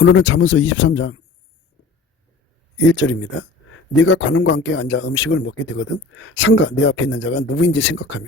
오늘은 잠언서 23장 1절입니다. 네가 관원과 함께 앉아 음식을 먹게 되거든 상가 내 앞에 있는 자가 누구인지 생각하며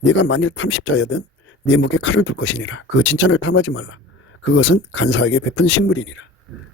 네가 만일 탐식자여든 네 목에 칼을 둘 것이니라. 그 칭찬을 탐하지 말라. 그것은 간사하게 베푼 식물이니라.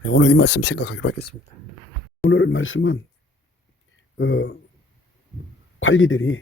오늘 이 말씀 생각하기로 하겠습니다. 오늘 말씀은 관리들이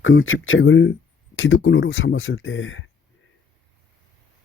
그 직책을 기득권으로 삼았을 때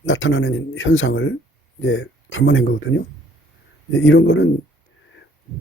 나타나는 현상을 이제 담아낸 거거든요. 이런 거는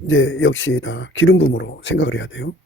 이제 역시 다 기름 부음으로 생각을 해야 돼요.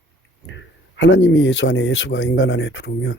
하나님이 예수 안에, 예수가 인간 안에 들어오면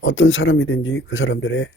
어떤 사람이든지 그 사람들의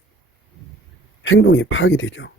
행동이 파악이 되죠.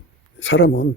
사람은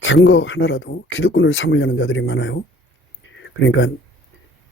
작은 거 하나라도 기득권을 삼으려는 자들이 많아요. 그러니까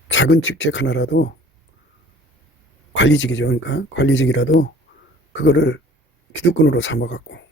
작은 직책 하나라도 관리직이죠. 그러니까 관리직이라도 그거를 기득권으로 삼아갖고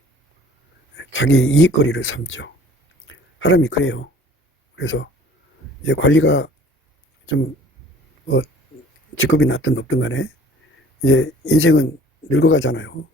자기 이익거리를 삼죠. 사람이 그래요. 그래서 이제 관리가 좀 직급이 낮든 높든 간에 이제 인생은 늙어가잖아요.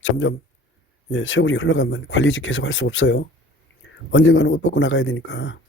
점점 이제 세월이 흘러가면 관리직 계속 할 수 없어요. 언젠가는 옷 벗고 나가야 되니까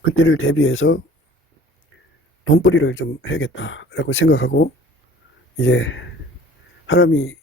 그때를 대비해서 돈벌이를 좀 해야겠다라고 생각하고 이제 사람이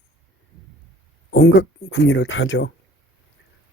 온갖 궁리를 다 하죠.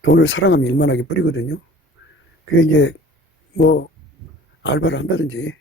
돈을 사랑하면 일만하게 뿌리거든요. 그게 이제 뭐 알바를 한다든지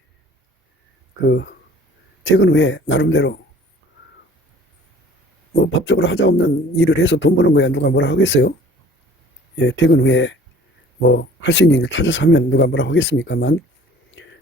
그 퇴근 후에 나름대로 뭐 법적으로 하자없는 일을 해서 돈 버는 거야 누가 뭐라 하겠어요? 예, 퇴근 후에 뭐 할 수 있는 일을 찾아서 하면 누가 뭐라 하겠습니까만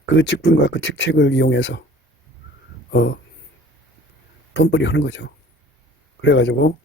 그 직분과 그 직책을 이용해서 돈벌이 하는 거죠. 그래가지고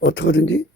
어떻게든지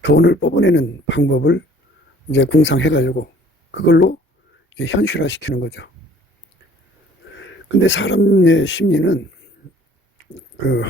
돈을 뽑아내는 방법을 이제 궁상해가지고 그걸로 이제 현실화시키는 거죠. 근데 사람의 심리는 그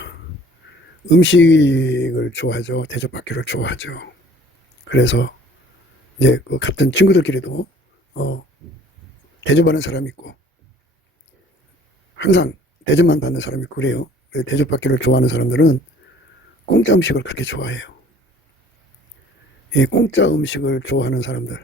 음식을 좋아하죠. 대접받기를 좋아하죠. 그래서 이제 그 같은 친구들끼리도 대접하는 사람이 있고 항상 대접만 받는 사람이 있고 그래요. 대접받기를 좋아하는 사람들은 공짜 음식을 그렇게 좋아해요. 이 공짜 음식을 좋아하는 사람들,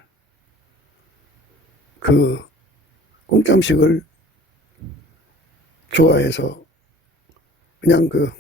그 공짜 음식을 좋아해서 그냥 그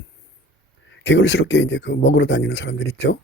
개걸스럽게 이제 그 먹으러 다니는 사람들 있죠.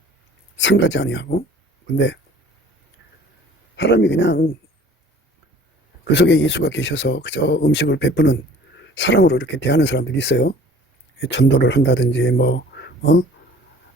상가지 아니하고. 근데 사람이 그냥 그 속에 예수가 계셔서 그저 음식을 베푸는 사랑으로 이렇게 대하는 사람들이 있어요. 전도를 한다든지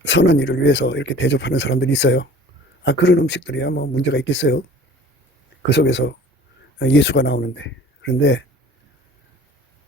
선한 일을 위해서 이렇게 대접하는 사람들이 있어요. 그런 음식들이야 뭐 문제가 있겠어요. 그 속에서 예수가 나오는데. 그런데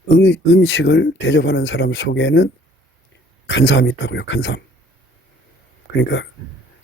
음식을 대접하는 사람 속에는 간사함이 있다고요. 간사함. 그러니까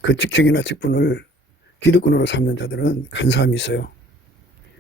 그 직책이나 직분을 기득권으로 삼는 자들은 간사함이 있어요.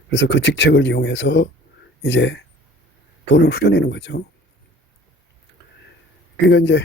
그래서 그 직책을 이용해서 이제 돈을 후려내는 거죠. 그러니까 이제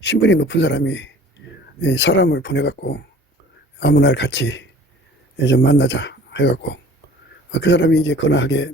신분이 높은 사람이 사람을 보내갖고 아무 날 같이 좀 만나자 해갖고 그 사람이 이제 건하게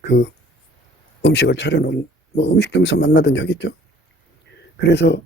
그 음식을 차려놓은 뭐 음식점에서 만나던 적있죠. 그래서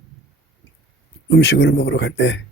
음식을 먹으러 갈 때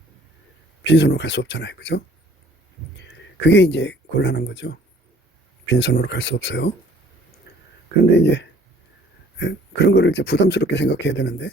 빈손으로 갈 수 없잖아요. 그죠? 그게 이제 곤란한 거죠. 빈손으로 갈 수 없어요. 그런데 이제 그런 거를 이제 부담스럽게 생각해야 되는데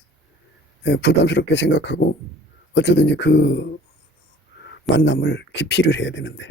부담스럽게 생각하고 어쩌든지 그 만남을 기피를 해야 되는데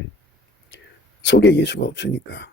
속에 예수가 없으니까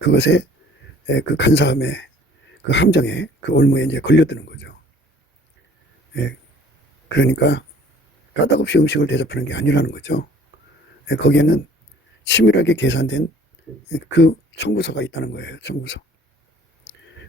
그것에 그 간사함에 그 함정에 그 올무에 이제 걸려드는 거죠. 그러니까 까닭없이 음식을 대접하는 게 아니라는 거죠. 거기에는 치밀하게 계산된 그 청구서가 있다는 거예요. 청구서.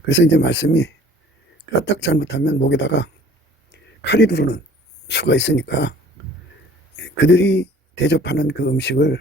그래서 이제 말씀이 까딱 잘못하면 목에다가 칼이 들어오는 수가 있으니까 그들이 대접하는 그 음식을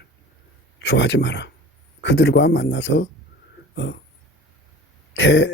좋아하지 마라. 그들과 만나서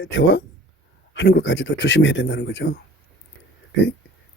대화하는 것까지도 조심해야 된다는 거죠.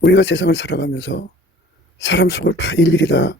우리가 세상을 살아가면서 사람 속을 다 일일이 다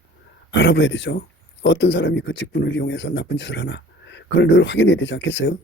알아봐야 되죠. 어떤 사람이 그 직분을 이용해서 나쁜 짓을 하나 그걸 늘 확인해야 되지 않겠어요?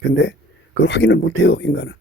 근데 그걸 확인을 못해요. 인간은.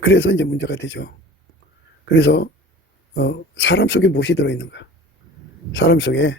그래서 이제 문제가 되죠. 그래서 사람 속에 무엇이 들어있는가? 사람 속에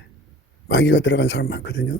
마귀가 들어간 사람 많거든요.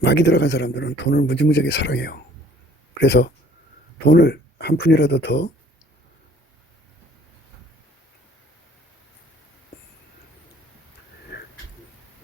마귀 들어간 사람들은 돈을 무지무지하게 사랑해요. 그래서 돈을 한 푼이라도 더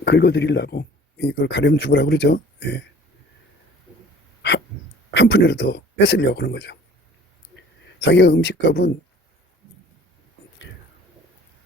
긁어드리려고 이걸 가렴 주부라고 그러죠. 예. 한 푼이라도 더 뺏으려고 하는 거죠. 자기가 음식값은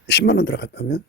10만 원 들어갔다면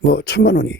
뭐 1,000만 원이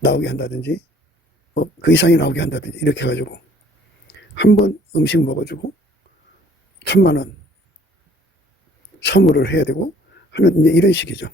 나오게 한다든지 그 이상이 나오게 한다든지 이렇게 해가지고 한 번 음식 먹어주고 1,000만 원 선물을 해야 되고 하는 이제 이런 식이죠.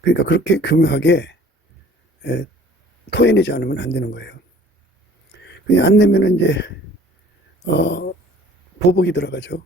그러니까 그렇게 교묘하게 토해내지 않으면 안 되는 거예요. 그냥 안 내면은 이제 보복이 들어가죠.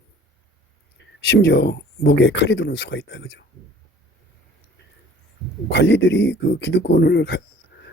심지어 목에 칼이 들어올 수가 있다, 그죠? 관리들이 그 기득권을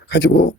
가지고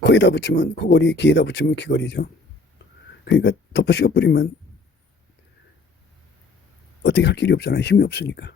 코에다 붙이면 코걸이, 귀에다 붙이면 귀걸이죠. 그러니까 덮어 씌워버리면 어떻게 할 길이 없잖아요. 힘이 없으니까.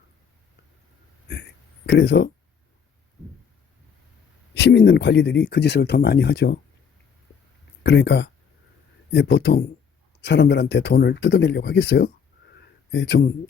그래서 힘 있는 관리들이 그 짓을 더 많이 하죠. 그러니까 보통 사람들한테 돈을 뜯어내려고 하겠어요? 좀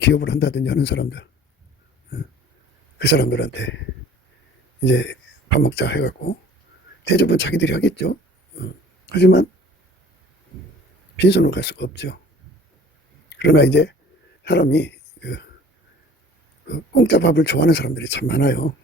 기업을 한다든지 하는 사람들. 그 사람들한테 이제 밥 먹자 해갖고 대접은 자기들이 하겠죠. 하지만 빈손으로 갈 수가 없죠. 그러나 이제 사람이 그 공짜 밥을 좋아하는 사람들이 참 많아요.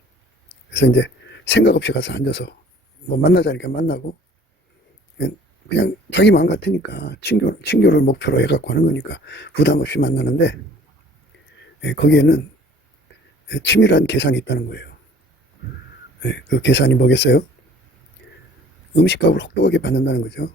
그래서 이제 생각 없이 가서 앉아서 뭐 만나자니까 만나고 그냥 자기 마음 같으니까 친교를 목표로 해갖고 하는 거니까 부담 없이 만나는데 거기에는 치밀한 계산이 있다는 거예요. 그 계산이 뭐겠어요? 음식값을 혹독하게 받는다는 거죠.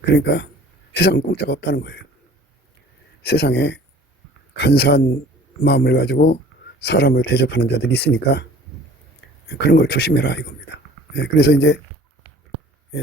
그러니까 세상은 공짜가 없다는 거예요. 세상에 간사한 마음을 가지고 사람을 대접하는 자들이 있으니까 그런 걸 조심해라 이겁니다. 그래서 이제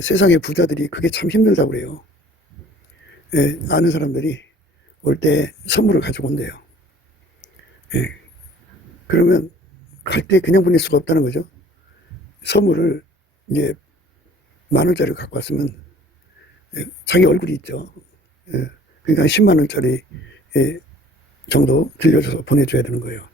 세상의 부자들이 그게 참 힘들다고 그래요. 아는 사람들이 올 때 선물을 가지고 온대요. 그러면 갈 때 그냥 보낼 수가 없다는 거죠. 선물을 이제 10,000원짜리 갖고 왔으면 자기 얼굴이 있죠. 그러니까 10만 원짜리 정도 들려줘서 보내줘야 되는 거예요.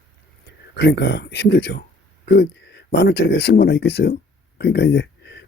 그러니까 힘들죠. 그 10,000원짜리가 쓸모나 있겠어요? 그러니까 이제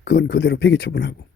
그건 그대로 폐기 처분하고.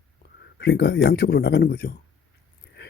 그러니까 양쪽으로 나가는 거죠.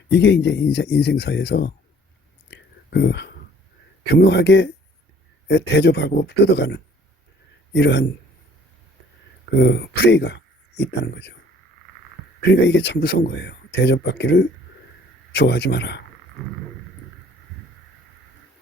이게 이제 인생사에서 그 교묘하게 대접하고 뜯어가는 이러한 그 플레이가 있다는 거죠. 그러니까 이게 참 무서운 거예요. 대접받기를 좋아하지 마라.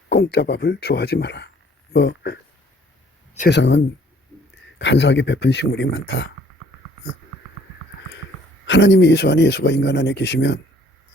공짜 밥을 좋아하지 마라. 뭐 세상은 간사하게 베푼 식물이 많다. 하나님이 예수 안에 예수가 인간 안에 계시면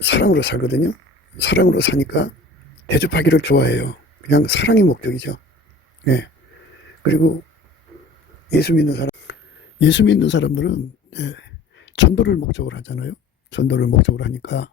사랑으로 살거든요. 사랑으로 사니까 대접하기를 좋아해요. 그냥 사랑이 목적이죠. 네. 그리고 예수 믿는 사람들은 전도를 목적으로 하잖아요. 전도를 목적으로 하니까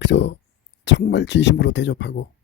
그저 정말 진심으로 대접하고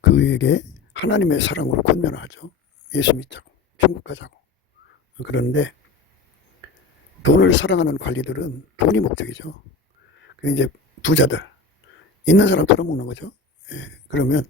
그에게 하나님의 사랑으로 권면하죠. 예수 믿자고 천국 가자고. 그런데 돈을 사랑하는 관리들은 돈이 목적이죠. 그 이제 부자들 있는 사람 털어먹는 거죠. 그러면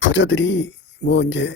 부자들이 뭐 이제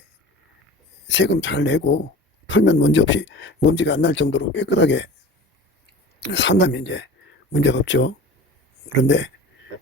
세금 잘 내고 털면 먼지가 안 날 정도로 깨끗하게 산다면 이제 문제가 없죠. 그런데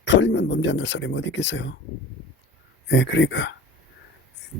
털면 먼지 안 날 사람이 어디 있겠어요. 그러니까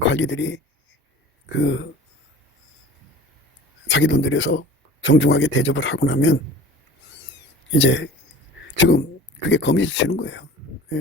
관리들이 그 자기 돈 들여서 정중하게 대접을 하고 나면 이제 지금 그게 거미줄 치는 거예요.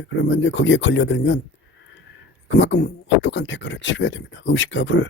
그러면 이제 거기에 걸려들면 그만큼 혹독한 대가를 치러야 됩니다. 음식값을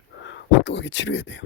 혹독하게 치러야 돼요.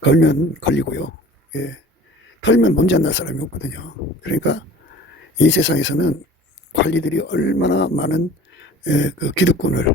걸면 걸리고요. 털면 먼지 안 날 사람이 없거든요. 그러니까 이 세상에서는 관리들이 얼마나 많은 그 기득권을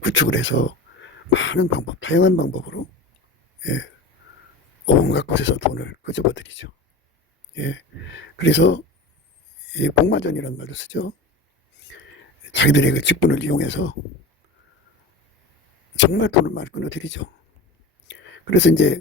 구축을 해서 많은 방법, 다양한 방법으로 온갖 곳에서 돈을 끄집어들이죠. 예. 그래서 이 복마전이라는 말도 쓰죠. 자기들의 그 직분을 이용해서 정말 돈을 많이 끊어들이죠. 그래서 이제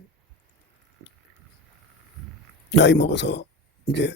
나이 먹어서 이제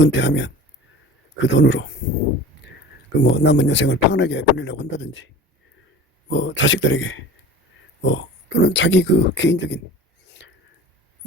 은퇴하면 그 돈으로 그 뭐 남은 여생을 편하게 보내려고 한다든지 뭐 자식들에게 뭐 또는 자기 그 개인적인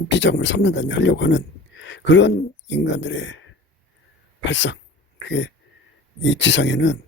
비자금을 삼는다든지 하려고 하는 그런 인간들의 발상, 그게 이 지상에는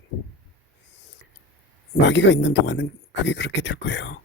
마귀가 있는 동안은 그게 그렇게 될 거예요.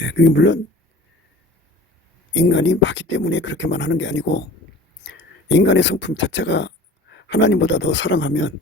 예, 물론 인간이 마귀 때문에 그렇게만 하는 게 아니고 인간의 성품 자체가 하나님보다 더 사랑하면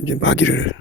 이제 마귀를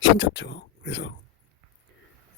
손잡죠. 그래서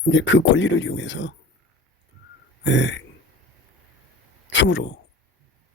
이제 그 권리를 이용해서 예, 참으로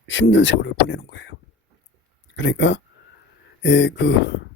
힘든 세월을 보내는 거예요. 그러니까 예, 그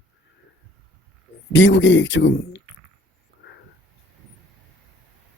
미국이 지금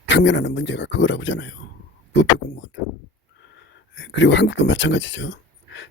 당면하는 문제가 그거라고 하잖아요. 부패 공무원들. 그리고 한국도 마찬가지죠.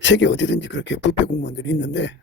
세계 어디든지 그렇게 부패 공무원들이 있는데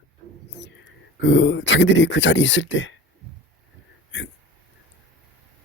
그 자기들이 그 자리에 있을 때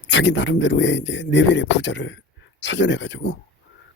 자기 나름대로의 이제 레벨의 부자를 찾아내 가지고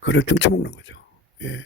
그걸 등쳐먹는 거죠. 예.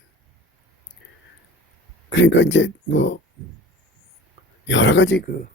그러니까 이제 뭐 여러 가지 그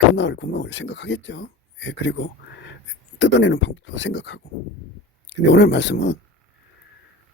돈 나올 구멍을 생각하겠죠. 예. 그리고 뜯어내는 방법도 생각하고. 근데 오늘 말씀은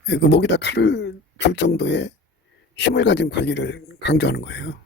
그 목에다 칼을 줄 정도의 힘을 가진 관리를 강조하는 거예요.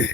예.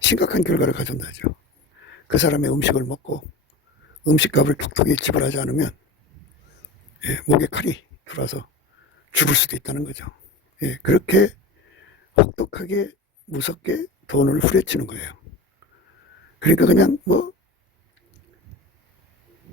심각한 결과를 가져온다죠. 그 사람의 음식을 먹고 음식값을 톡톡히 지불하지 않으면 예, 목에 칼이 들어와서 죽을 수도 있다는 거죠. 예, 그렇게 혹독하게 무섭게 돈을 후려치는 거예요. 그러니까 그냥 뭐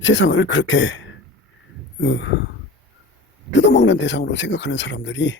세상을 그렇게 뜯어먹는 대상으로 생각하는 사람들이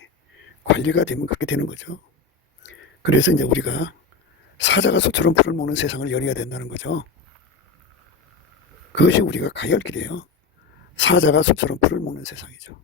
관리가 되면 그렇게 되는 거죠. 그래서 이제 우리가 사자가 소처럼 풀을 먹는 세상을 열어야 된다는 거죠. 그것이 우리가 가야 할 길이에요. 사자가 소처럼 풀을 먹는 세상이죠.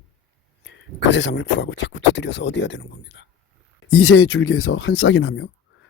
그 세상을 구하고 자꾸 두드려서 얻어야 되는 겁니다. 이새의 줄기에서 한 싹이 나며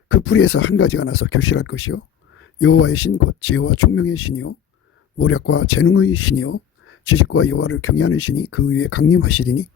그 뿌리에서 한 가지가 나서 결실할 것이요 여호와의 신 곧 지혜와 총명의 신이요 모략과 재능의 신이요 지식과 여호와를 경외하는 신이 그 위에 강림하시리니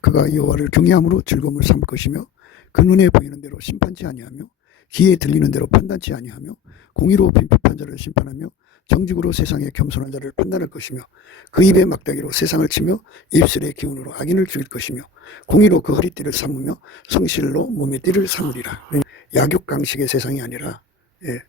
그가 여호와를 경외함으로 즐거움을 삼을 것이며 그 눈에 보이는 대로 심판치 아니하며 귀에 들리는 대로 판단치 아니하며 공의로 빈법한 자를 심판하며 정직으로 세상에 겸손한 자를 판단할 것이며 그 입의 막대기로 세상을 치며 입술의 기운으로 악인을 죽일 것이며 공의로 그 허리띠를 삼으며 성실로 몸의 띠를 삼으리라. 약육강식의 세상이 아니라 예,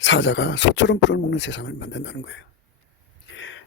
사자가 소처럼 풀을 먹는 세상을 만든다는 거예요.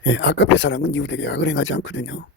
예, 아까페 사랑은 이웃에게 악을 행하지 않거든요.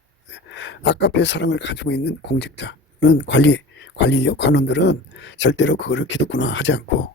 아까페 사랑을 가지고 있는 공직자는 관리력 관원들은 절대로 그거를 기득권화하지 않고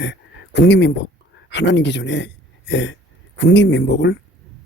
예, 국민민복 하나님 기준에 예, 국민민복을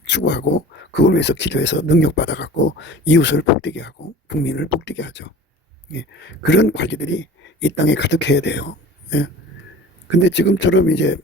추구하고 그걸 위해서 기도해서 능력받아 갖고 이웃을 복되게 하고 국민을 복되게 하죠. 예, 그런 관리들이 이 땅에 가득해야 돼요. 예. 근데 지금처럼 이제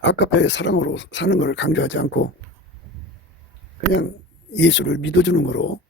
아까페의 사랑으로 사는 걸 강조하지 않고 그냥 예수를 믿어주는 거로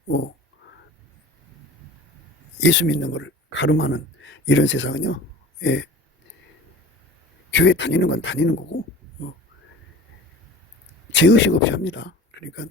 예수 믿는 걸 가름하는 이런 세상은요. 예, 교회 다니는 건 다니는 거고 죄의식 없이 합니다. 그러니까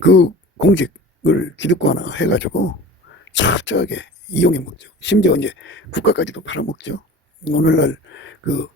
그 공직을 기득권화 해가지고 철저하게 이용해 먹죠. 심지어 이제 국가까지도 팔아먹죠. 오늘날 그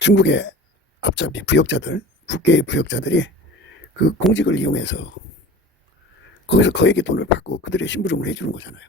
중국의 앞잡이 부역자들, 국계의 부역자들이 그 공직을 이용해서 거기서 거액의 돈을 받고 그들의 심부름을 해주는 거잖아요.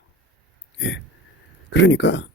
예. 그러니까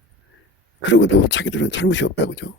그러고도 자기들은 잘못이 없다고죠.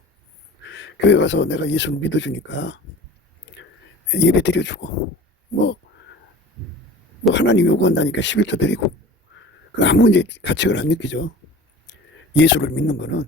교회 가서 내가 예수를 믿어주니까 예배 드려주고 뭐 하나님 요구한다니까 11조 드리고 아무 이제 가책을 안 느끼죠. 예수를 믿는 거는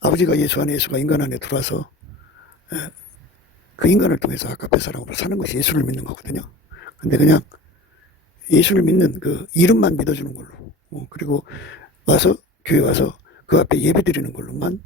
아버지가 예수 안에 예수가 인간 안에 들어와서 그 인간을 통해서 아까페 사랑으로 사는 것이 예수를 믿는 거거든요. 근데 그냥 예수를 믿는 그 이름만 믿어주는 걸로 그리고 와서 교회 와서 그 앞에 예배 드리는 걸로만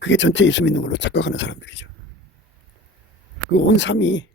그게 전체 예수 믿는 걸로 착각하는 사람들이죠. 그 온 삶이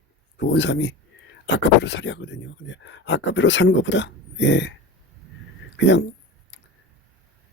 아까배로 살이 하거든요. 근데 아까배로 사는 것보다, 예, 그냥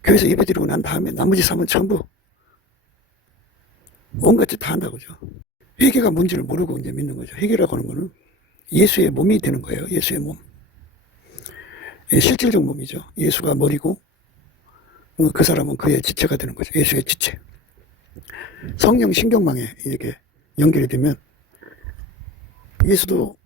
교회에서 예배 드리고 난 다음에 나머지 삶은 전부 온갖 짓 다 한다고죠. 회개가 뭔지를 모르고 이제 믿는 거죠. 회개라고 하는 거는 예수의 몸이 되는 거예요. 예수의 몸. 예, 실질적 몸이죠. 예수가 머리고 그 사람은 그의 지체가 되는 거죠. 예수의 지체. 성령 신경망에 이렇게 연결이 되면 예수도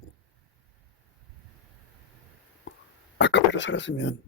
아까배로 살았으면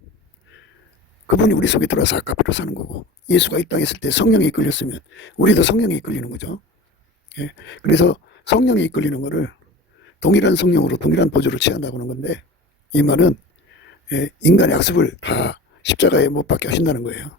그분이 우리 속에 들어와서 아까배로 사는 거고, 예수가 이 땅에 있을 때 성령이 이끌렸으면 우리도 성령이 이끌리는 거죠. 예. 그래서 성령이 이끌리는 거를 동일한 성령으로 동일한 보조로 취한다고 하는 건데, 이 말은 인간의 악습을 다 십자가에 못 박게 하신다는 거예요.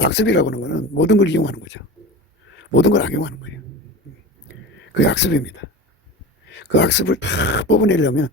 악습이라고 하는 거는 모든 걸 이용하는 거죠. 모든 걸 악용하는 거예요. 그게 악습입니다. 그 악습을 다 뽑아내려면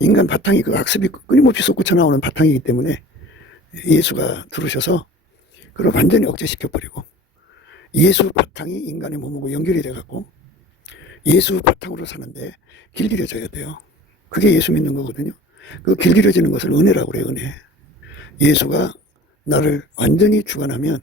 인간 바탕이 그 악습이 끊임없이 솟구쳐 나오는 바탕이기 때문에 예수가 들어오셔서 그걸 완전히 억제시켜버리고, 예수 바탕이 인간의 몸하고 연결이 돼갖고 예수 바탕으로 사는데 길들여져야 돼요. 그게 예수 믿는 거거든요. 그 길들여지는 것을 은혜라고 그래요. 은혜. 예수가 나를 완전히 주관하면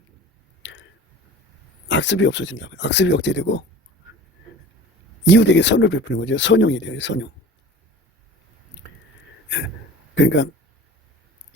악습이 없어진다고요. 악습이 억제되고 이웃에게 선을 베푸는 거죠. 선용이 돼요. 선용. 그러니까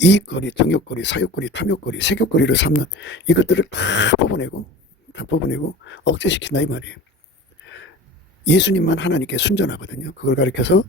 이익거리, 정욕거리, 사욕거리, 탐욕거리, 색욕거리를 삼는 이것들을 다 뽑아내고 억제시킨다 이 말이에요. 예수님만 하나님께 순전하거든요. 그걸 가리켜서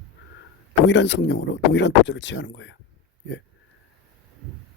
동일한 성령으로 동일한 보조를 취하는 거예요. 예.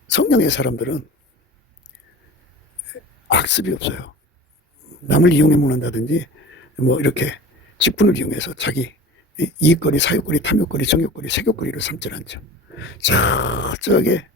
성령의 사람들은 악습이 없어요. 남을 이용해 먹는다든지 뭐 이렇게 직분을 이용해서 자기 이익거리, 사욕거리, 탐욕거리, 정욕거리, 색욕거리를 삼지 않죠. 철저하게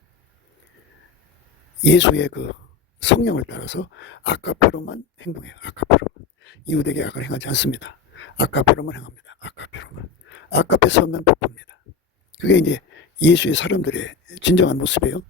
예수의 그 성령을 따라서 아까페로만 행동해요. 아까페로만. 이웃에게 악을 행하지 않습니다. 아까페로만 행합니다. 아까페로만. 아까페 서면 베풉니다. 그게 이제 예수의 사람들의 진정한 모습이에요.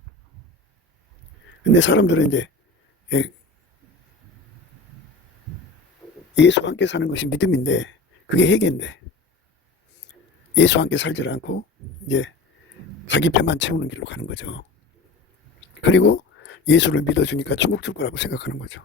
근데 사람들은 이제 예수와 함께 사는 것이 믿음인데 그게 회개인데, 예수와 함께 살지 않고 이제 자기 배만 채우는 길로 가는 거죠. 그리고 예수를 믿어주니까 천국 줄 거라고 생각하는 거죠.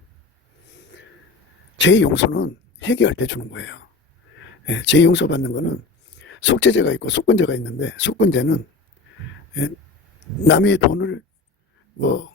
죄 용서는 회개할 때 주는 거예요. 죄 용서 받는 거는 속죄죄가 있고 속건죄가 있는데, 속건죄는 남의 돈을 뭐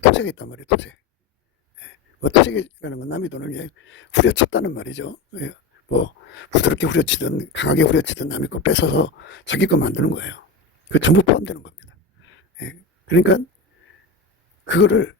토색했단 말이에요. 토색. 뭐 토색이라는 건 남의 돈을 후려쳤다는 말이죠. 뭐 부드럽게 후려치든 강하게 후려치든 남의 거 뺏어서 자기 거 만드는 거예요. 그 전부 포함되는 겁니다. 그러니까 그거를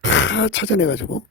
다 찾아내가지고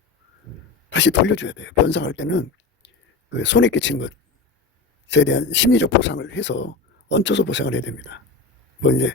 다시 돌려줘야 돼요. 변상할 때는 그 손에 끼친 것에 대한 심리적 보상을 해서 얹혀서 보상을 해야 됩니다. 뭐 이제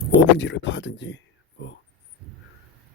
5분지를 더 하든지 뭐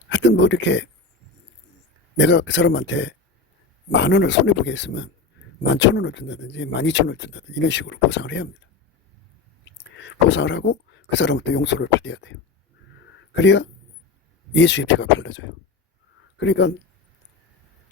하여튼 뭐 이렇게 내가 그 사람한테 10,000원을 손해보게 했으면 11,000원을 준다든지 12,000원을 준다든지 이런 식으로 보상을 해야 합니다. 보상을 하고 그 사람한테 용서를 받아야 돼요. 그래야 예수의 피가 발라져요. 그러니까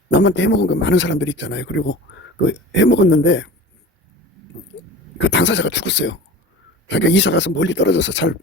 남한테 해먹은 거 많은 사람들이 있잖아요. 그리고 그 해먹었는데 그 당사자가 죽었어요. 자기가 이사 가서 멀리 떨어져서 잘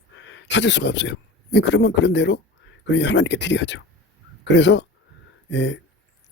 찾을 수가 없어요. 그러면 그런 대로 하나님께 드려야죠. 그래서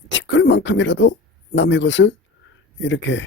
티끌만큼이라도 남의 것을 이렇게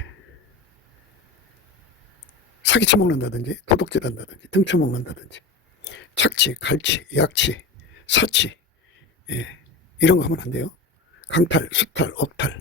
사기쳐 먹는다든지 도둑질 한다든지 등쳐 먹는다든지 착취, 갈취, 약취, 사취 이런 거 하면 안 돼요. 강탈, 수탈, 억탈,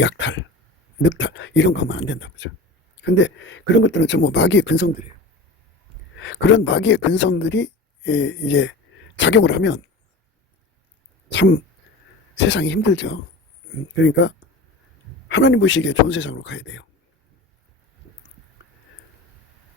약탈, 늑탈 이런 거 하면 안 된다고죠. 근데 그런 것들은 전부 마귀의 근성들이에요. 그런 마귀의 근성들이 이제 작용을 하면 참 세상이 힘들죠. 그러니까 하나님 보시기에 좋은 세상으로 가야 돼요.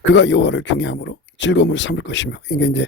그가 여호와를 경외함으로 즐거움을 삼을 것이며, 이게 이제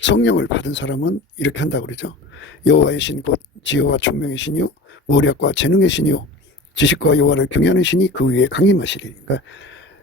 성령을 받은 사람은 이렇게 한다고 그러죠. 여호와의 신 곧 지혜와 총명의 신이요 모략과 재능의 신이요 지식과 여호와를 경외하는 신이 그 위에 강림하시리. 그러니까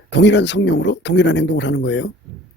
동일한 성령으로 동일한 행동을 하는 거예요.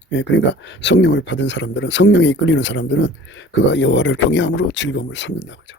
그러니까 성령을 받은 사람들은, 성령에 이끌리는 사람들은 그가 여호와를 경외함으로 즐거움을 삼는다고 하죠.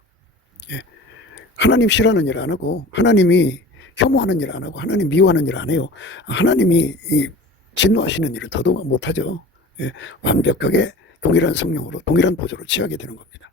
하나님 싫어하는 일 안 하고 하나님이 혐오하는 일 안 하고 하나님 미워하는 일 안 해요. 하나님이 이 진노하시는 일을 더더욱 못하죠. 예, 완벽하게 동일한 성령으로 동일한 보조로 취하게 되는 겁니다.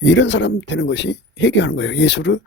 이런 사람 되는 것이 회개하는 거예요. 예수를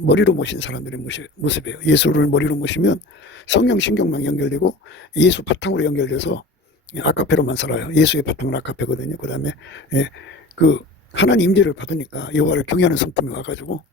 머리로 모신 사람들의 모습이에요. 예수를 머리로 모시면 성령 신경망이 연결되고 예수 바탕으로 연결돼서 아카페로만 살아요. 예수의 바탕은 아카페거든요. 그 다음에 그 하나님 임재를 받으니까 여호와를 경외하는 성품이 와가지고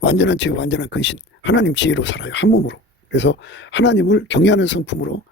완전한 지혜, 완전한 근신, 하나님 지혜로 살아요. 한 몸으로. 그래서 하나님을 경외하는 성품으로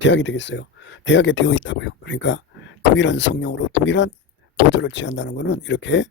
대하게 되겠어요. 대하게 되어 있다고요. 그러니까 동일한 성령으로 동일한 보조를 취한다는 것은 이렇게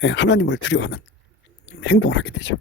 하나님을 두려워하는 행동을 하게 되죠.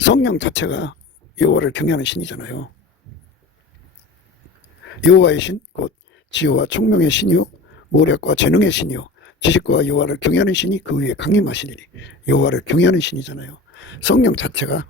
성령 자체가 여호와를 경외하는 신이잖아요. 여호와의 신, 곧 지혜와 총명의 신이요 모략과 재능의 신이요 지식과 여호와를 경외하는 신이 그 위에 강림하시리니 여호와를 경외하는 신이잖아요. 성령 자체가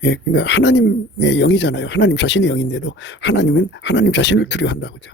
그러니까 하나님의 영이잖아요. 하나님 자신의 영인데도 하나님은 하나님 자신을 두려워한다고죠.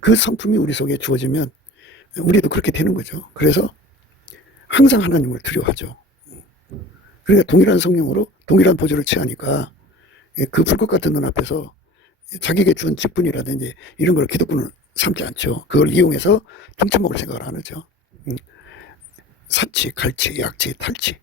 그 성품이 우리 속에 주어지면 우리도 그렇게 되는 거죠. 그래서 항상 하나님을 두려워하죠. 그러니까 동일한 성령으로 동일한 보조를 취하니까 그 불꽃 같은 눈앞에서 자기에게 준 직분이라든지 이런 걸 기득권을 삼지 않죠. 그걸 이용해서 등쳐먹을 생각을 안 하죠. 사치, 갈치, 약치, 탈치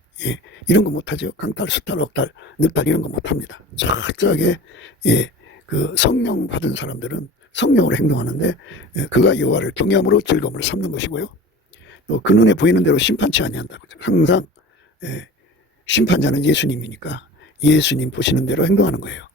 이런 거 못하죠. 강탈, 수탈, 억탈, 늑탈 이런 거 못합니다. 철저하게 그 성령 받은 사람들은 성령으로 행동하는데 그가 여호와를 경외함으로 즐거움을 삼는 것이고요. 또 그 눈에 보이는 대로 심판치 아니한다고. 항상 심판자는 예수님이니까 예수님 보시는 대로 행동하는 거예요.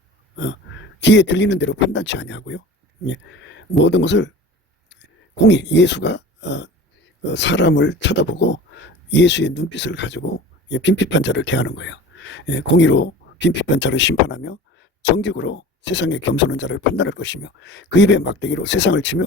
귀에 들리는 대로 판단치 아니하고요. 모든 것을 공의 예수가 사람을 쳐다보고 예수의 눈빛을 가지고 빈핍한 자를 대하는 거예요. 공의로 빈핍한 자를 심판하며 정직으로 세상에 겸손한 자를 판단할 것이며 그 입의 막대기로 세상을 치며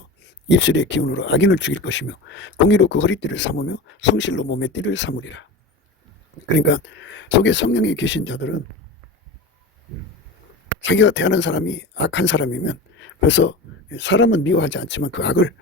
입술의 기운으로 악인을 죽일 것이며 공의로 그 허리띠를 삼으며 성실로 몸의 띠를 삼으리라. 그러니까 속에 성령이 계신 자들은 자기가 대하는 사람이 악한 사람이면 벌써 사람은 미워하지 않지만 그 악을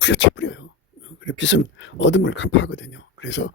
후려쳐 버려요. 빛은 어둠을 간파하거든요. 그래서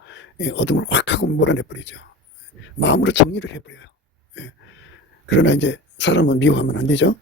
어둠을 확 하고 몰아내버리죠. 마음으로 정리를 해버려요. 그러나 이제 사람은 미워하면 안 되죠.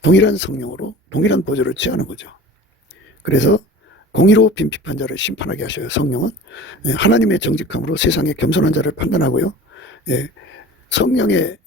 동일한 성령으로 동일한 보조를 취하는 거죠. 그래서 공의로 빈핍한 자를 심판하게 하셔요. 성령은 하나님의 정직함으로 세상에 겸손한 자를 판단하고요. 성령의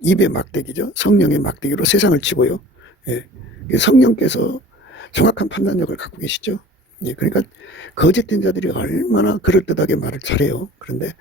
입의 막대기죠. 성령의 막대기로 세상을 치고요. 성령께서 정확한 판단력을 갖고 계시죠. 그러니까 거짓된 자들이 얼마나 그럴듯하게 말을 잘해요. 그런데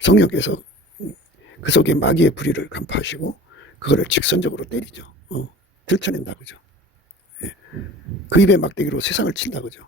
성령께서 그 속에 마귀의 불의를 간파하시고 그거를 직선적으로 때리죠. 들쳐낸다 그죠. 그 입의 막대기로 세상을 친다 그죠.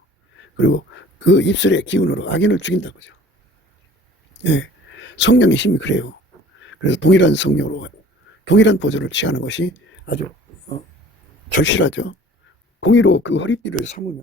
그리고 그 입술의 기운으로 악인을 죽인다 그죠. 성령의 힘이 그래요. 그래서 동일한 성령으로 동일한 보조를 취하는 것이 아주 절실하죠. 공의로 그 허리띠를 삼으며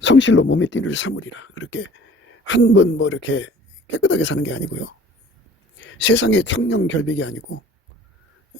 성실로 몸의 띠를 삼으리라. 그렇게 한 번 뭐 이렇게 깨끗하게 사는 게 아니고요. 세상의 청령 결백이 아니고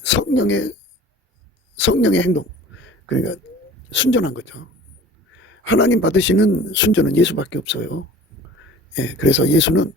성령의 행동, 그러니까 순전한 거죠. 하나님 받으시는 순전은 예수밖에 없어요. 그래서 예수는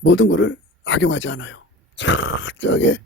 모든 것을 악용하지 않아요. 철저하게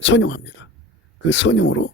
선용합니다. 그 선용으로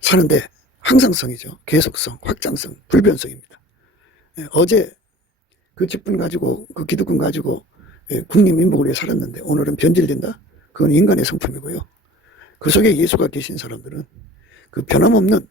사는데 항상성이죠. 계속성, 확장성, 불변성입니다. 어제 그 직분 가지고 그 기득권 가지고 국립민복을 위해 살았는데 오늘은 변질된다? 그건 인간의 성품이고요. 그 속에 예수가 계신 사람들은 그 변함없는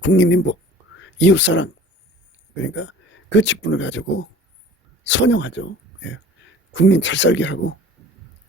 국립민복, 이웃사랑, 그러니까 그 직분을 가지고 선용하죠. 국민 잘 살게 하고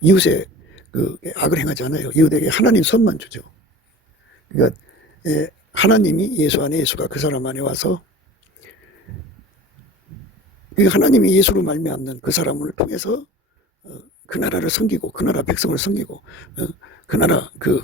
이웃의 그 악을 행하지 않아요. 이웃에게 하나님 선만 주죠. 그러니까 하나님이 예수 안에, 예수가 그 사람 안에 와서 하나님이 예수로 말미암는 그 사람을 통해서 그 나라를 섬기고 그 나라 백성을 섬기고 그 나라 그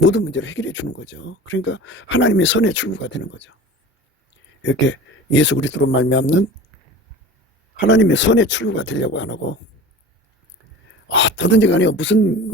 모든 문제를 해결해 주는 거죠. 그러니까 하나님의 선의 출구가 되는 거죠. 이렇게 예수 그리스도로 말미암는 하나님의 선의 출구가 되려고 안 하고 어떠든지 간에 무슨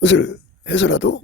것을 해서라도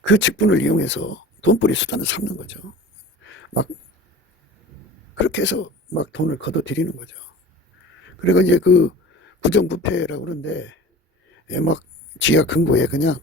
그 직분을 이용해서 돈벌이 수단을 삼는 거죠. 막 그렇게 해서 막 돈을 걷어들이는 거죠. 그리고 이제 그 부정부패라고 그러는데 막 지하 금고에 그냥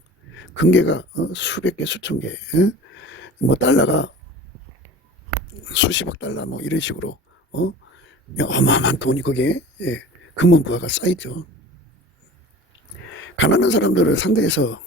금괴가 수백 개, 수천 개, 뭐 달러가 수십억 달러 뭐 이런 식으로 어마어마한 돈이 거기에 금은부화가 쌓이죠. 가난한 사람들을 상대해서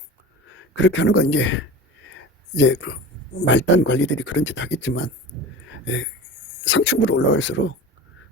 그렇게 하는 건 이제 그 말단 관리들이 그런 짓 하겠지만 상층부로 올라갈수록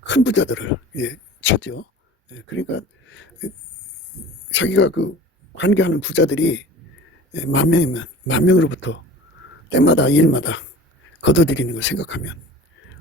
큰 부자들을 찾죠. 그러니까 자기가 그 관계하는 부자들이 10,000명이면 10,000명으로부터 때마다 일마다 걷어들이는 걸 생각하면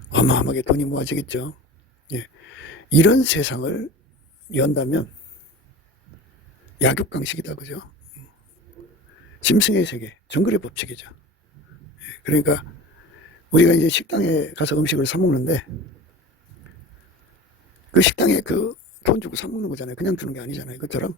어마어마하게 돈이 모아지겠죠. 이런 세상을 연다면 약육강식이다, 그죠? 짐승의 세계, 정글의 법칙이죠. 그러니까 우리가 이제 식당에 가서 음식을 사 먹는데 그 식당에 그 돈 주고 사 먹는 거잖아요. 그냥 주는 게 아니잖아요. 그처럼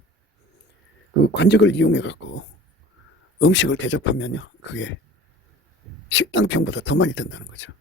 그 관직을 이용해 갖고 음식을 대접하면요, 그게 식당평보다 더 많이 든다는 거죠.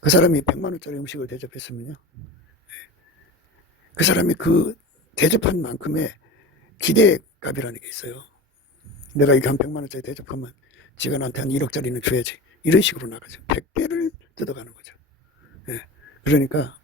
그 사람이 100만 원짜리 음식을 대접했으면요, 그 사람이 그 대접한 만큼의 기대값이라는 게 있어요. 내가 이게 한 100만 원짜리 대접하면 지가 나한테 한 1억짜리는 줘야지. 이런 식으로 나가죠. 100배를 뜯어가는 거죠. 그러니까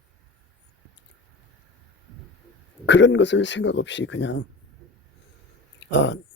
그런 것을 생각 없이 그냥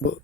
뭐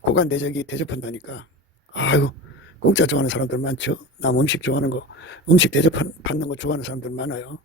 고관대적이 대접한다니까 아이고 공짜 좋아하는 사람들 많죠. 남 음식 좋아하는 거, 음식 대접받는 거 좋아하는 사람들 많아요.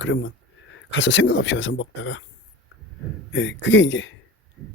그러면 가서 생각 없이 가서 먹다가 그게 이제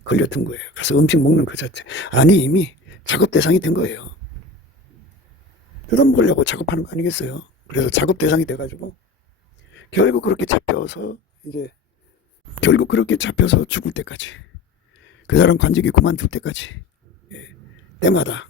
걸려든 거예요. 가서 음식 먹는 그 자체. 아니 이미 작업 대상이 된 거예요. 뜯어먹으려고 작업하는 거 아니겠어요. 그래서 작업 대상이 돼가지고 결국 그렇게 잡혀서 죽을 때까지, 그 사람 관직이 그만둘 때까지 때마다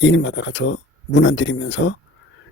인마다 가서 문안 드리면서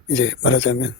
이제 말하자면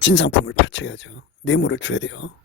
진상품을 바쳐야죠. 뇌물을 줘야 돼요.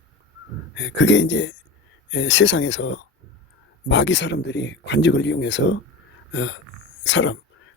그게 이제 세상에서 마귀 사람들이 관직을 이용해서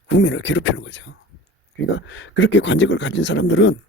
국민을 괴롭히는 거죠. 그러니까 그렇게 관직을 가진 사람들은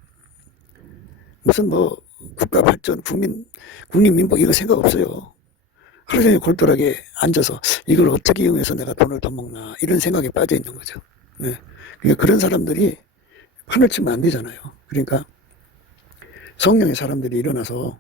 무슨 뭐 국가 발전, 국민 민복 이거 생각 없어요. 하루 종일 골똘하게 앉아서 이걸 어떻게 이용해서 내가 돈을 더 먹나 이런 생각에 빠져 있는 거죠. 그러니까 그런 사람들이 판을 치면 안 되잖아요. 그러니까 성령의 사람들이 일어나서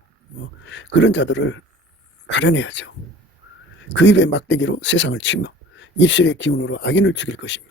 그런 자들을 가려내야죠. 그 입의 막대기로 세상을 치며 입술의 기운으로 악인을 죽일 것이며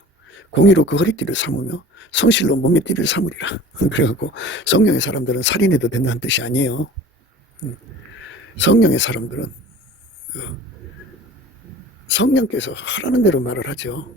공의로 그 허리띠를 삼으며 성실로 몸의 띠를 삼으리라. 그래갖고 성령의 사람들은 살인해도 된다는 뜻이 아니에요. 성령의 사람들은 성령께서 하라는 대로 말을 하죠.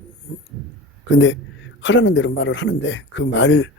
그런데 하라는 대로 말을 하는데 그 말을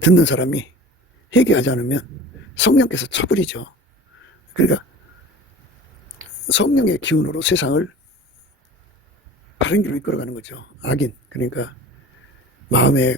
듣는 사람이 회개하지 않으면 성령께서 쳐버리죠. 그러니까 성령의 기운으로 세상을 바른 길로 이끌어가는 거죠. 악인, 그러니까 마음에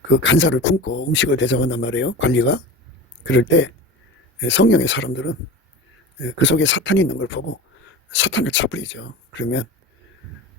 그 간사를 품고 음식을 대접한단 말이에요. 관리가. 그럴 때 성령의 사람들은 그 속에 사탄이 있는 걸 보고 사탄을 쳐버리죠. 그러면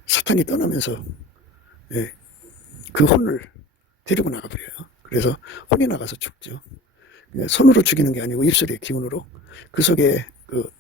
사탄이 떠나면서 그 혼을 데리고 나가버려요. 그래서 혼이 나가서 죽죠. 손으로 죽이는 게 아니고 입술의 기운으로 그 속에 그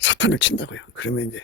사탄을 친다고요. 그러면 이제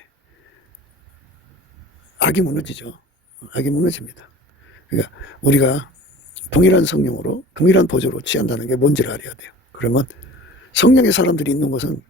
악이 무너지죠. 악이 무너집니다. 그러니까 우리가 동일한 성령으로 동일한 보조로 취한다는 게 뭔지를 알아야 돼요. 그러면 성령의 사람들이 있는 곳은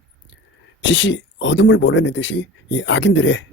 빛이 어둠을 몰아내듯이 이 악인들의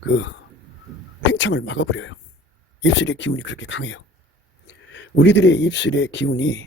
그 팽창을 막아버려요. 입술의 기운이 그렇게 강해요. 우리들의 입술의 기운이,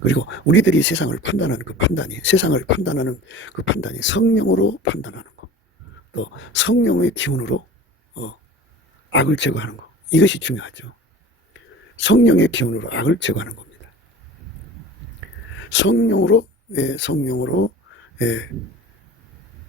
그리고 우리들이 세상을 판단하는 그 판단이, 세상을 판단하는 그 판단이 성령으로 판단하는 거, 또 성령의 기운으로 악을 제거하는 거, 이것이 중요하죠. 성령의 기운으로 악을 제거하는 겁니다. 성령으로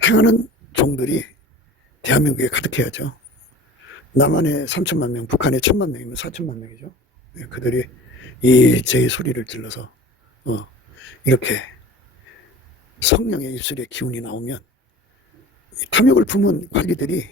행하는 종들이 대한민국에 가득해야죠. 남한에 3천만 명, 북한에 1,000만 명이면 4천만 명이죠. 그들이 제 소리를 질러서 이렇게 성령의 입술에 기운이 나오면 탐욕을 품은 관리들이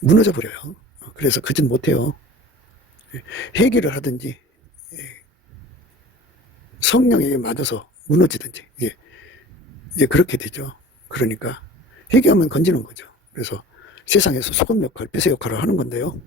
무너져 버려요. 그래서 그 짓 못해요. 회개를 하든지 성령에게 맞아서 무너지든지 이제 그렇게 되죠. 그러니까 회개하면 건지는 거죠. 그래서 세상에서 소금 역할, 뼈새 역할을 하는 건데요.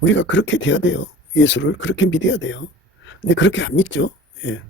우리가 그렇게 돼야 돼요. 예수를 그렇게 믿어야 돼요. 근데 그렇게 안 믿죠. 예.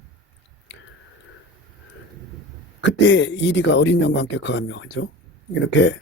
그때 이리가 어린 양과 함께 거하며 하죠. 이렇게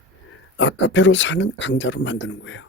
아카페로 사는 강자로 만드는 거예요.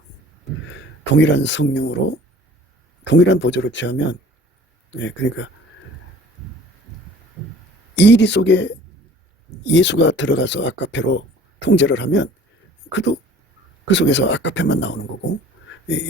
동일한 성령으로 동일한 보조로 취하면, 예, 그러니까 이리 속에 예수가 들어가서 아카페로 통제를 하면 그도 그 속에서 아카페만 나오는 거고,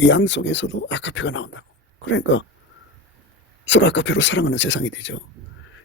양 속에서도 아카페가 나온다고. 그러니까 서로 아카페로 사랑하는 세상이 되죠.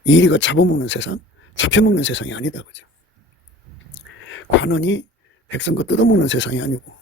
이리가 잡아먹는 세상, 잡혀먹는 세상이 아니다, 그죠? 관원이 백성 거 뜯어먹는 세상이 아니고,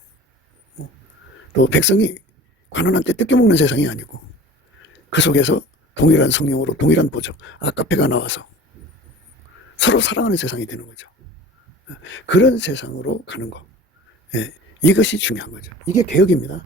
또 백성이 관원한테 뜯겨먹는 세상이 아니고, 그 속에서 동일한 성령으로 동일한 보조, 아카페가 나와서 서로 사랑하는 세상이 되는 거죠. 그런 세상으로 가는 거. 예, 이것이 중요한 거죠. 이게 개혁입니다.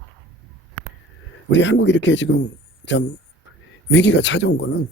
우리 한국이 이렇게 지금 참 위기가 찾아온 거는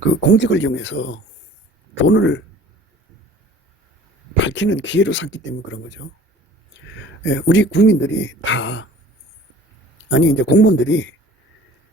그 공직을 이용해서 돈을 밝히는 기회로 삼기 때문에 그런 거죠. 예, 우리 국민들이 다, 아니 이제 공무원들이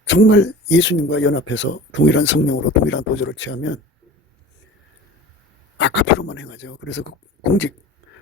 정말 예수님과 연합해서 동일한 성령으로 동일한 보조를 취하면 아카페로만 행하죠. 그래서 그 공직,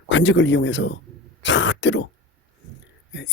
관직을 이용해서 절대로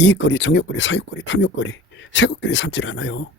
이익거리, 정욕거리, 사욕거리, 탐욕거리, 세욕거리 삼질 않아요.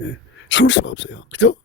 예, 삼을 수가 없어요. 그죠?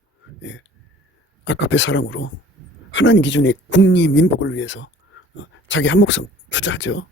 예, 아카페 사랑으로 하나님 기준의 국리 민복을 위해서 자기 한 목숨 투자하죠.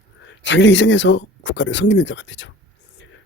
자기를 희생해서 국가를 섬기는 자가 되죠.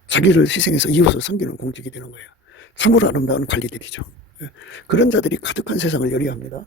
자기를 희생해서 이웃을 섬기는 공직이 되는 거예요. 참으로 아름다운 관리들이죠. 예, 그런 자들이 가득한 세상을 열리합니다.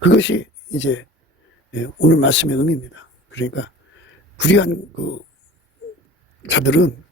그것이 이제 오늘 말씀의 의미입니다. 그러니까 불의한 그 자들은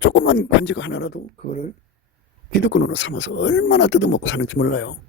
조그만 관직 하나라도 그거를 기득권으로 삼아서 얼마나 뜯어먹고 사는지 몰라요.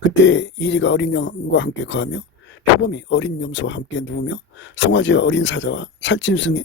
그때 이리가 어린 양과 함께 거하며 표범이 어린 염소와 함께 누우며 송아지와 어린 사자와 살짐승이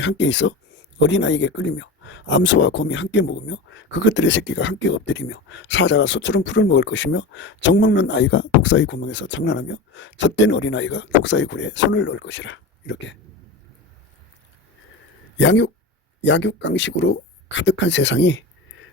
함께 있어 어린아이에게 끌리며 암소와 곰이 함께 먹으며 그것들의 새끼가 함께 엎드리며 사자가 소처럼 풀을 먹을 것이며 정먹는 아이가 독사의 구멍에서 장난하며 젖된 어린아이가 독사의 굴에 손을 넣을 것이라. 이렇게 약육강식으로 가득한 세상이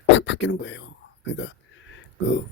확 바뀌는 거예요. 그러니까 그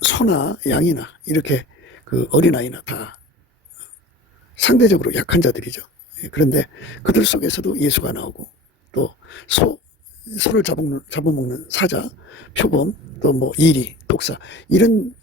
소나 양이나 이렇게 그 어린아이나 다 상대적으로 약한 자들이죠. 그런데 그들 속에서도 예수가 나오고 또 소를 잡아먹는 사자, 표범, 또 뭐 이리, 독사 이런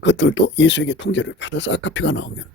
것들도 예수에게 통제를 받아서 아카페가 나오면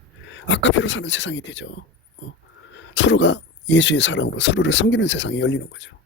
아카페로 사는 세상이 되죠. 서로가 예수의 사랑으로 서로를 섬기는 세상이 열리는 거죠.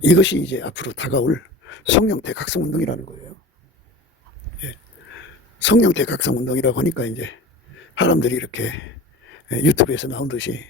이것이 이제 앞으로 다가올 성령 대각성 운동이라는 거예요. 예. 성령 대각성 운동이라고 하니까 이제 사람들이 이렇게 유튜브에서 나온 듯이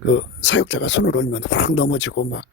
그 사역자가 손을 올리면 확 넘어지고 막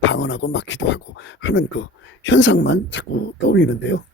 방언하고 막 기도하고 하는 그 현상만 자꾸 떠올리는데요.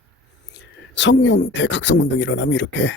성령 대각성 운동이 일어나면 이렇게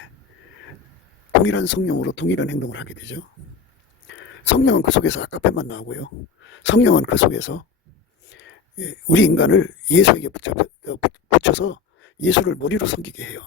동일한 성령으로 동일한 행동을 하게 되죠. 성령은 그 속에서 아카페만 나오고요. 성령은 그 속에서 우리 인간을 예수에게 붙여서 예수를 머리로 섬기게 해요.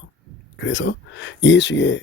그래서 예수의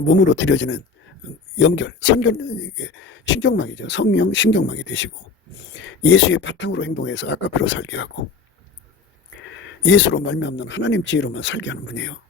몸으로 드려지는 연결, 신경망이죠. 성령 신경망이 되시고 예수의 바탕으로 행동해서 아카페로 살게 하고 예수로 말미암는 하나님 지혜로만 살게 하는 분이에요.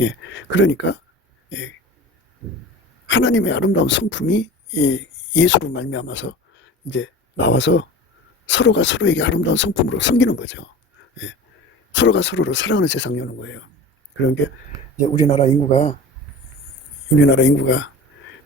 예, 그러니까 하나님의 아름다운 성품이 예수로 말미암아서 이제 나와서 서로가 서로에게 아름다운 성품으로 섬기는 거죠. 예, 서로가 서로를 사랑하는 세상이 오는 거예요. 그런 게 이제 우리나라 인구가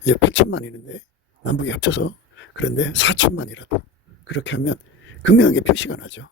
이제 8천만이는데 남북이 합쳐서 그런데 4천만이라도 그렇게 하면 극명하게 표시가 나죠.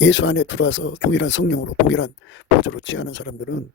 예수 안에 들어와서 동일한 성령으로 동일한 보조로 취하는 사람들은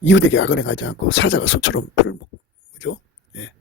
이웃에게 악을 행하지 않고 사자가 소처럼 풀을 먹고, 그죠? 예.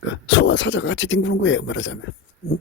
그러니까 소와 사자가 같이 뒹구는 거예요, 말하자면. 응?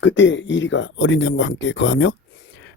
그때 이리가 어린 양과 함께 거하며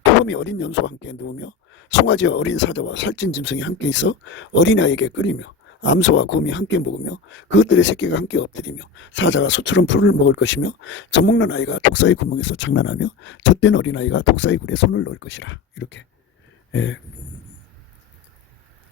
표범이 어린 염소와 함께 누우며 송아지와 어린 사자와 살찐 짐승이 함께 있어 어린아이에게 끌리며 암소와 곰이 함께 먹으며 그것들의 새끼가 함께 엎드리며 사자가 소처럼 풀을 먹을 것이며 젖먹는 아이가 독사의 구멍에서 장난하며 젖된 어린아이가 독사의 굴에 손을 넣을 것이라. 이렇게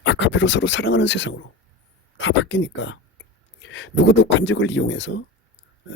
아카페로 서로 사랑하는 세상으로 다 바뀌니까 누구도 관직을 이용해서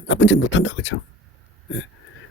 나쁜 짓 못한다, 그죠?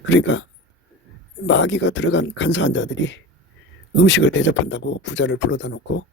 그러니까 마귀가 들어간 간사한 자들이 음식을 대접한다고 부자를 불러다 놓고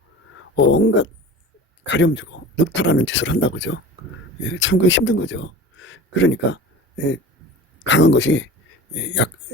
온갖 가렴 주고 늑탈하는 짓을 한다, 그죠? 참 그 힘든 거죠. 그러니까 강한 것이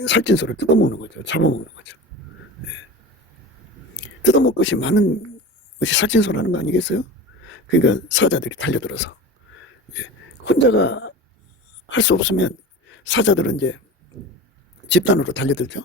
살찐 소를 뜯어먹는 거죠. 잡아먹는 거죠. 뜯어먹을 것이 많은 것이 살찐 소라는 거 아니겠어요? 그러니까 사자들이 달려들어서 혼자가 할 수 없으면 사자들은 이제 집단으로 달려들죠.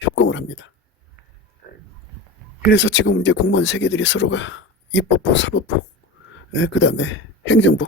협공을 합니다. 그래서 지금 이제 공무원 세계들이 서로가 입법부, 사법부, 그 다음에 행정부,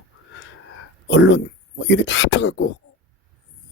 언론, 뭐 이렇게 다 합쳐갖고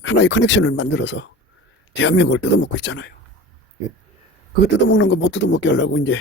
하나의 커넥션을 만들어서 대한민국을 뜯어먹고 있잖아요. 그거 뜯어먹는 거 못 뜯어먹게 하려고 이제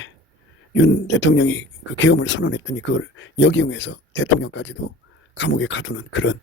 윤 대통령이 그 계엄을 선언했더니 그걸 역이용해서 대통령까지도 감옥에 가두는 그런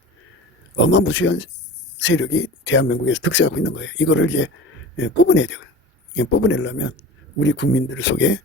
어마무시한 세력이 대한민국에서 득세하고 있는 거예요. 이거를 이제 뽑아내야 돼요. 뽑아내려면 우리 국민들 속에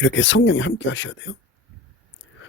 이렇게 성령이 함께 하셔야 돼요.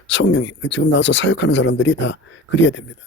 성령이 지금 나와서 사역하는 사람들이 다 그래야 됩니다.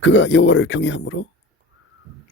그가 여호와를 경외함으로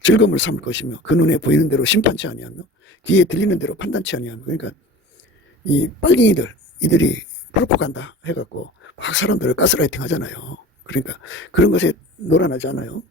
즐거움을 삼을 것이며 그 눈에 보이는 대로 심판치 아니하며 귀에 들리는 대로 판단치 아니하며. 그러니까 이 빨갱이들 이들이 프로파간다 해갖고 막 사람들을 가스라이팅 하잖아요. 그러니까 그런 것에 놀아나지 않아요.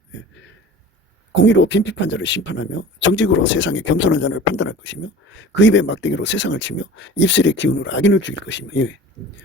공의로 빈핍한 자를 심판하며 정직으로 세상에 겸손한 자를 판단할 것이며 그 입의 막대기로 세상을 치며 입술의 기운으로 악인을 죽일 것이며.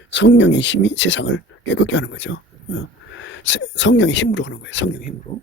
성령의 힘이 세상을 깨끗게 하는 거죠. 성령의 힘으로 하는 거예요. 성령의 힘으로.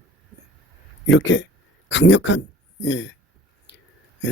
이렇게 강력한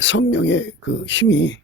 성령의 그 힘이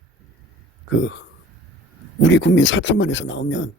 그 우리 국민 4천만에서 나오면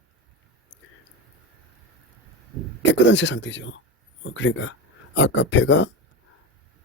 깨끗한 세상 되죠. 그러니까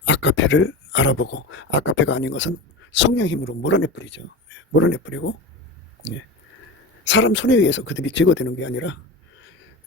아카페를 알아보고 아카페가 아닌 것은 성령 힘으로 몰아내버리죠. 몰아내버리고 사람 손에 의해서 그들이 제거되는 게 아니라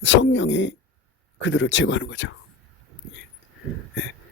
성령이 그들을 제거하는 거죠.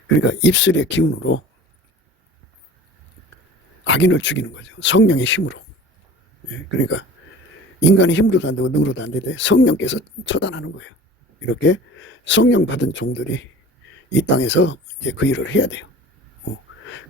그러니까 입술의 기운으로 악인을 죽이는 거죠. 성령의 힘으로. 그러니까 인간의 힘으로도 안 되고 능으로도 안 되되 성령께서 처단하는 거예요. 이렇게 성령 받은 종들이 이 땅에서 이제 그 일을 해야 돼요.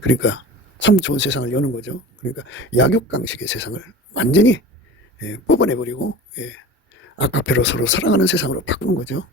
그러니까 참 좋은 세상을 여는 거죠. 그러니까 약육강식의 세상을 완전히 뽑아내버리고 아카페로 서로 사랑하는 세상으로 바꾸는 거죠.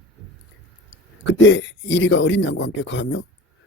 그때 이리가 어린 양과 함께 거하며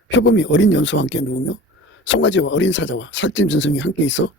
표범이 어린 연소와 함께 누우며 송아지와 어린 사자와 살찐 짐승이 함께 있어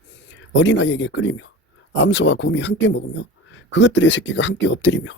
어린아이에게 끌리며 암소와 곰이 함께 먹으며 그것들의 새끼가 함께 엎드리며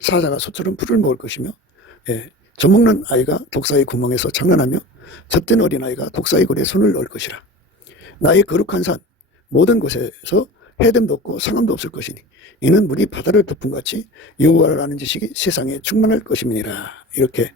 사자가 소처럼 풀을 먹을 것이며 젖먹는 아이가 독사의 구멍에서 장난하며 젖된 어린아이가 독사의 굴에 손을 넣을 것이라. 나의 거룩한 산 모든 곳에서 해됨도 없고 상함도 없을 것이니 이는 물이 바다를 덮음같이 여호와를 아는 지식이 세상에 충만할 것임이니라. 이렇게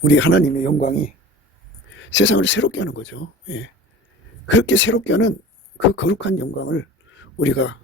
우리 하나님의 영광이 세상을 새롭게 하는 거죠. 그렇게 새롭게 하는 그 거룩한 영광을 우리가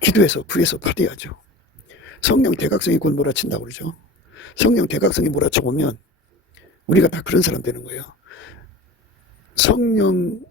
기도해서 구해서 받아야죠. 성령 대각성이 곧 몰아친다고 그러죠. 성령 대각성이 몰아쳐보면 우리가 다 그런 사람 되는 거예요. 성령은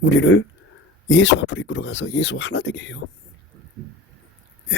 우리를 예수 앞으로 이끌어가서 예수와 하나 되게 해요.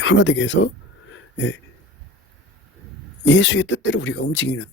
하나 되게 해서 예수의 뜻대로 우리가 움직이는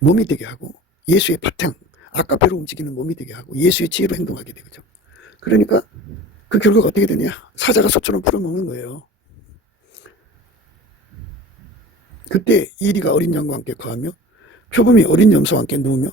몸이 되게 하고 예수의 바탕, 아까배로 움직이는 몸이 되게 하고 예수의 지혜로 행동하게 되죠. 그러니까 그 결과가 어떻게 되냐? 사자가 소처럼 풀어먹는 거예요. 그때 이리가 어린 양과 함께 거하며 표범이 어린 염소와 함께 누우며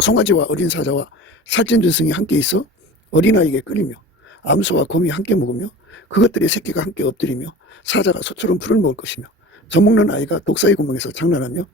송아지와 어린 사자와 살찐 짐승이 함께 있어 어린아이에게 끌리며 암소와 곰이 함께 먹으며 그것들의 새끼가 함께 엎드리며 사자가 소처럼 풀을 먹을 것이며 젖먹는 아이가 독사의 구멍에서 장난하며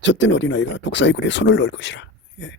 젖된 어린아이가 독사의 굴에 손을 넣을 것이라.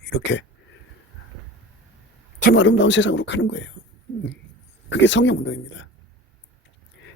이렇게 참 아름다운 세상으로 가는 거예요. 그게 성령운동입니다.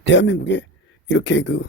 대한민국에 이렇게 그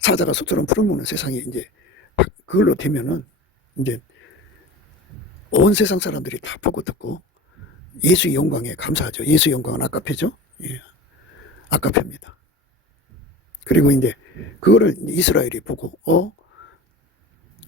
사자가 소처럼 풀을 먹는 세상이 이제 그걸로 되면은 이제 온 세상 사람들이 다 보고 듣고 예수의 영광에 감사하죠. 예수의 영광은 아까페죠. 예, 아까페입니다. 그리고 이제 그거를 이스라엘이 보고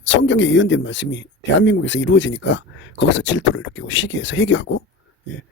성경에 예언된 말씀이 대한민국에서 이루어지니까 거기서 질투를 느끼고 시기해서 회개하고, 예,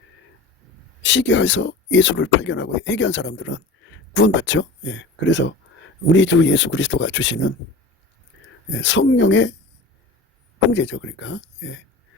시기해서 예수를 발견하고 회개한 사람들은 구원받죠. 예, 그래서 우리 주 예수 그리스도가 주시는 성령의 통제죠. 그러니까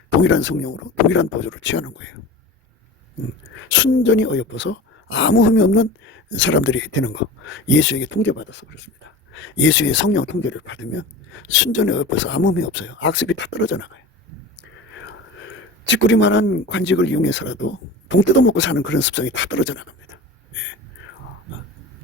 동일한 성령으로 동일한 보조를 취하는 거예요. 순전히 어여뻐서 아무 흠이 없는 사람들이 되는 거. 예수에게 통제받아서 그렇습니다. 예수의 성령 통제를 받으면 순전히 어여뻐서 아무 흠이 없어요. 악습이 다 떨어져 나가요. 쥐꾸리만한 관직을 이용해서라도 동 뜯어먹고 사는 그런 습성이 다 떨어져 나갑니다.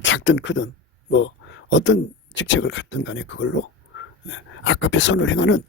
작든 크든 뭐 어떤 직책을 갖든 간에 그걸로 아까페 선을 행하는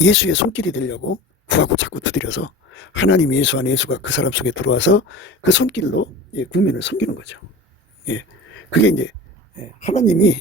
예수의 손길이 되려고 구하고 자꾸 두드려서 하나님 예수 안에 예수가 그 사람 속에 들어와서 그 손길로 국민을 섬기는 거죠. 그게 이제 하나님이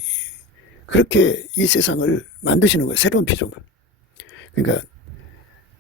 그렇게 이 세상을 만드시는 거예요. 새로운 피조물. 그러니까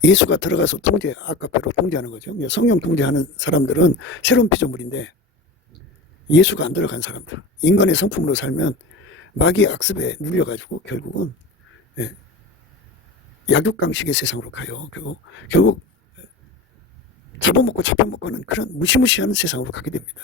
예수가 들어가서 아까페로 통제하는 거죠. 성령 통제하는 사람들은 새로운 피조물인데 예수가 안 들어간 사람들, 인간의 성품으로 살면 마귀의 악습에 눌려가지고 결국은 약육강식의 세상으로 가요. 결국 잡아먹고 잡혀먹고 하는 그런 무시무시한 세상으로 가게 됩니다.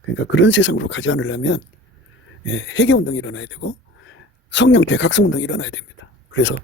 그러니까 그런 세상으로 가지 않으려면 회개운동이 일어나야 되고 성령 대각성운동이 일어나야 됩니다. 그래서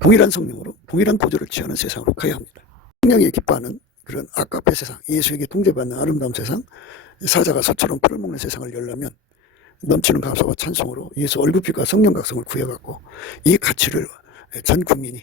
동일한 성령으로 동일한 보조를 취하는 세상으로 가야 합니다. 성령이 기뻐하는 그런 아까페 세상, 예수에게 통제받는 아름다운 세상, 사자가 소처럼 풀을 먹는 세상을 열려면 넘치는 감사와 찬송으로 예수 얼굴빛과 성령 각성을 구해갖고 이 가치를 전 국민이,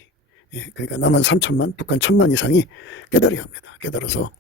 그러니까 남한 3천만, 북한 1,000만 이상이 깨달아야 합니다. 깨달아서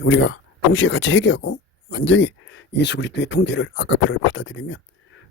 우리가 동시에 같이 회개하고 완전히 예수 그리스도의 통제를 아까페를 받아들이면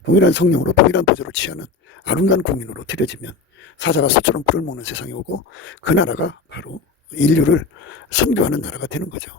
동일한 성령으로 동일한 보조를 취하는 아름다운 국민으로 들여지면 사자가 소처럼 풀을 먹는 세상이 오고 그 나라가 바로 인류를 선교하는 나라가 되는 거죠.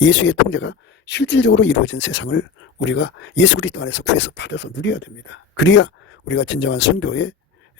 예수의 통제가 실질적으로 이루어진 세상을 우리가 예수 그리스도 안에서 구해서 받아서 누려야 됩니다. 그래야 우리가 진정한 선교의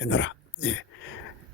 나라,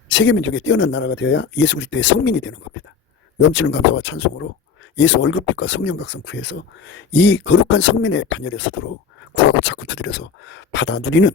세계 민족에 뛰어난 나라가 되어야 예수 그리스도의 성민이 되는 겁니다. 넘치는 감사와 찬송으로 예수 얼굴빛과 성령 각성 구해서 이 거룩한 성민의 반열에 서도록 구하고 자꾸 두드려서 받아 누리는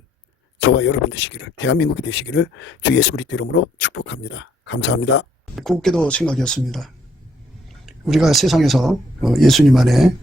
저와 여러분 되시기를, 대한민국이 되시기를 주 예수 그리스도 이름으로 축복합니다. 감사합니다. 곱게도 생각이었습니다. 우리가 세상에서 예수님 안에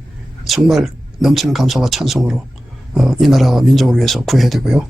정말 넘치는 감사와 찬송으로 이 나라와 민족을 위해서 구해야 되고요.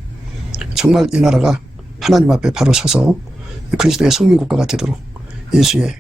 정말 이 나라가 하나님 앞에 바로 서서 그리스도의 성민국가가 되도록 예수의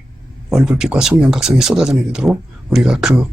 얼굴빛과 성령 각성이 쏟아져 내리도록 우리가 그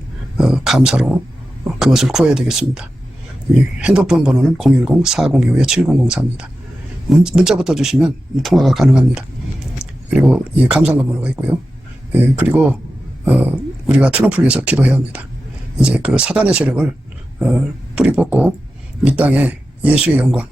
감사로 그것을 구해야 되겠습니다. 핸드폰 번호는 010-4025-7004입니다. 문자부터 주시면 통화가 가능합니다. 그리고 이 감사한 번호가 있고요. 그리고 우리가 트럼프를 위해서 기도해야 합니다. 이제 그 사단의 세력을 뿌리 뽑고 이 땅에 예수의 영광,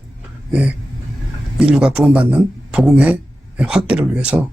인류가 구원받는 복음의 확대를 위해서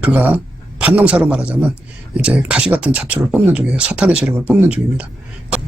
그가 반농사로 말하자면 이제 가시 같은 잡초를 뽑는 중이에요. 사탄의 세력을 뽑는 중입니다.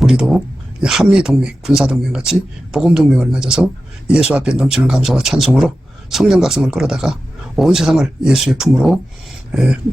우리도 한미동맹, 군사동맹같이 복음동맹을 맺어서 예수 앞에 넘치는 감사와 찬송으로 성령 각성을 끌어다가 온 세상을 예수의 품으로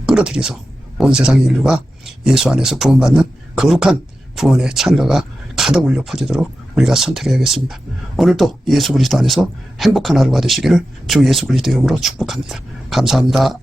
끌어들여서 온 세상의 인류가 예수 안에서 구원받는 거룩한 구원의 찬가가 가득 울려 퍼지도록 우리가 선택해야겠습니다. 오늘도 예수 그리스도 안에서 행복한 하루가 되시기를 주 예수 그리스도 이름으로 축복합니다. 감사합니다.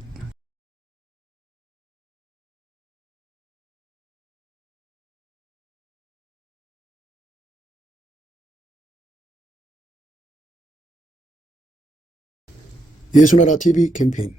예수나라 TV 캠페인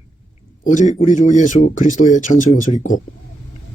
오직 우리 주 예수 그리스도의 찬송의 옷을 입고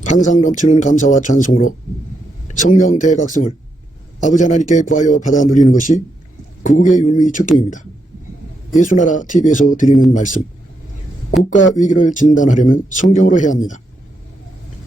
항상 넘치는 감사와 찬송으로 성령 대각성을 아버지 하나님께 구하여 받아 누리는 것이 구국의 율미 척경입니다. 예수나라 TV에서 드리는 말씀, 국가 위기를 진단하려면 성경으로 해야 합니다.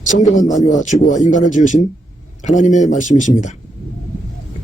성경은 만유와 지구와 인간을 지으신 하나님의 말씀이십니다.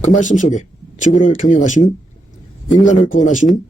그 말씀 속에 지구를 경영하시는, 인간을 구원하시는,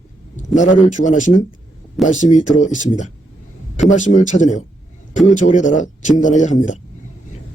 나라를 주관하시는 말씀이 들어 있습니다. 그 말씀을 찾아내어 그 저울에 달아 진단해야 합니다.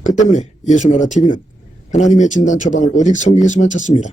그 때문에 예수나라 TV는 하나님의 진단 처방을 오직 성경에서만 찾습니다.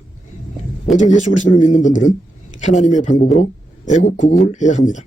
오직 예수 그리스도를 믿는 분들은 하나님의 방법으로 애국 구국을 해야 합니다.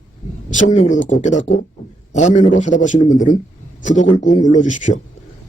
성령으로 듣고 깨닫고 아멘으로 하답하시는 분들은 구독을 꾹 눌러주십시오.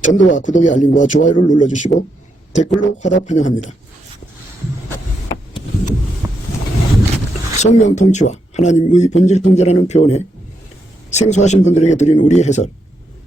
전도와 구독의 알림과 좋아요를 눌러주시고 댓글로 화답 환영합니다. 성령 통치와 하나님의 본질 통제라는 표현에 생소하신 분들에게 드린 우리의 해설,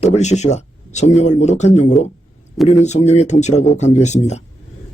WCC가 성령을 모독한 용어로 우리는 성령의 통치라고 강조했습니다.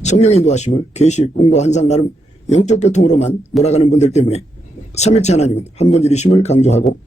성령의 인도하심을 계시, 꿈과 환상 나름 영적 교통으로만 몰아가는 분들 때문에 삼일체 하나님은 한 본질이심을 강조하고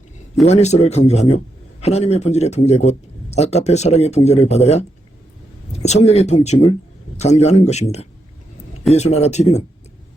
요한일서를 강조하며 하나님의 본질의 통제 곧 아가페 사랑의 통제를 받아야 성령의 통침을 강조하는 것입니다. 예수나라TV는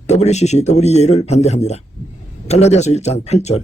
WCC, WEA를 반대합니다. 갈라디아서 1장 8절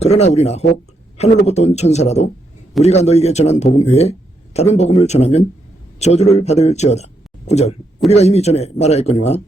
그러나 우리나 혹 하늘로부터 온 천사라도 우리가 너에게 전한 복음 외에 다른 복음을 전하면 저주를 받을지어다. 9절 우리가 이미 전에 말하였거니와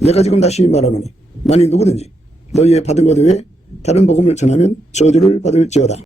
내가 지금 다시 말하노니 만일 누구든지 너희의 받은 것 외에 다른 복음을 전하면 저주를 받을지어다.